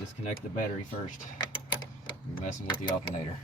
Disconnect the battery first. You're messing with the alternator.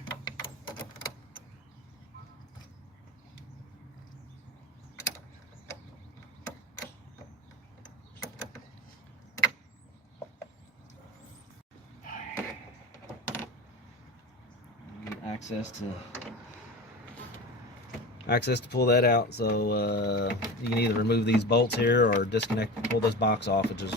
Access to pull that out, so you can either remove these bolts here or pull this box off, which is,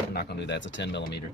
I'm not going to do that. It's a 10 millimeter.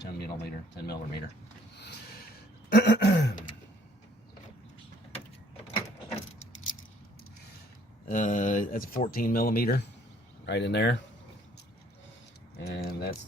That's a 14 millimeter right in there, and that's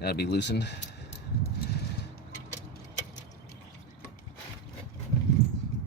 gotta be loosened.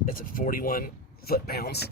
That's at 41 foot-pounds.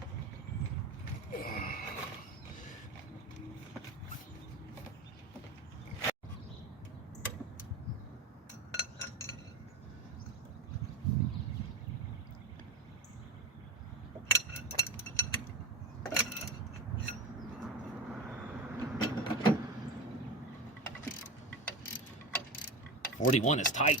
.41 is tight.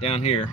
Down here,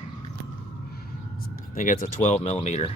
I think that's a 12 millimeter,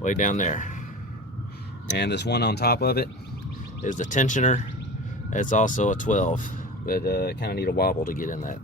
way down there. And this one on top of it is the tensioner. It's also a 12, but kind of need a wobble to get in that.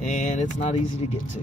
And it's not easy to get to.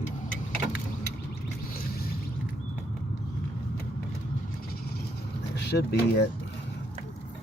It should be at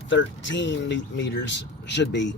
13 newton meters, should be.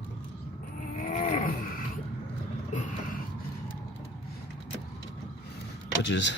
Which is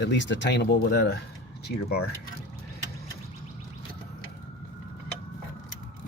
at least attainable without a cheater bar.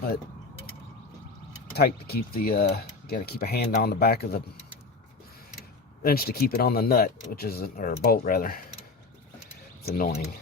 But tight to keep the, gotta keep a hand on the back of the wrench to keep it on the nut, which is, or bolt rather. It's annoying.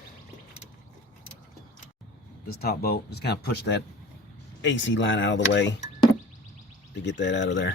This top bolt, just kind of push that AC line out of the way to get that out of there.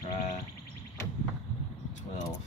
Try 12.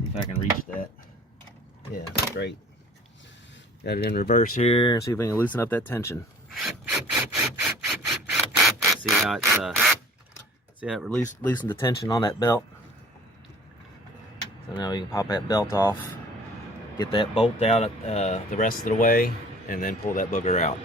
See if I can reach that. Yeah, straight. Got it in reverse here. See if we can loosen up that tension. See how it's loosened the tension on that belt. So now we can pop that belt off, get that bolt out the rest of the way, and then pull that booger out.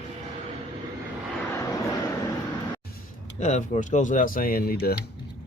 Of course, goes without saying, need to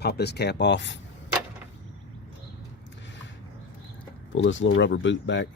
pop this cap off. Pull this little rubber boot back.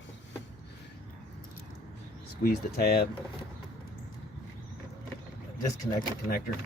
Squeeze the tab. Disconnect the connector.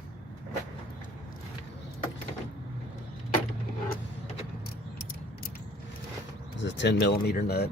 This is a 10 millimeter nut.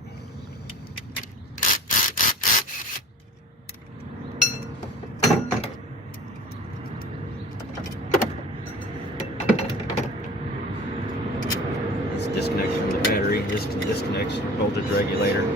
This disconnects from the battery. This disconnects from the voltage regulator.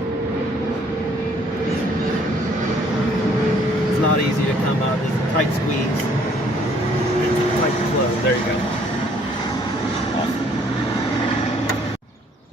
It's not easy to come out. It's a tight squeeze. It's a tight close. There you go. Off.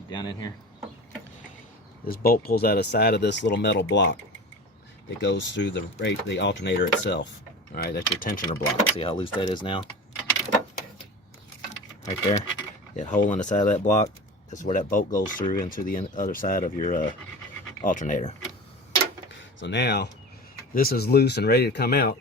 Down in here. This bolt pulls out the side of this little metal block. It goes through the alternator itself. All right, that's your tensioner block. See how loose that is now? Right there. That hole in the side of that block. That's where that bolt goes through into the other side of your alternator. So now, this is loose and ready to come out,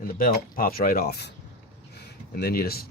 and the belt pops right off. And then you just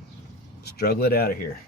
struggle it out of here.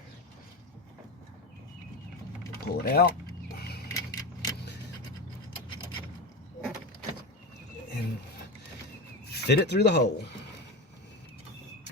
Pull it out. And fit it through the hole.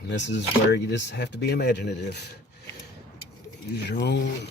And this is where you just have to be imaginative. Use your own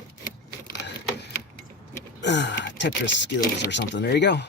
Tetris skills or something. There you go.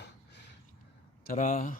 Ta-da.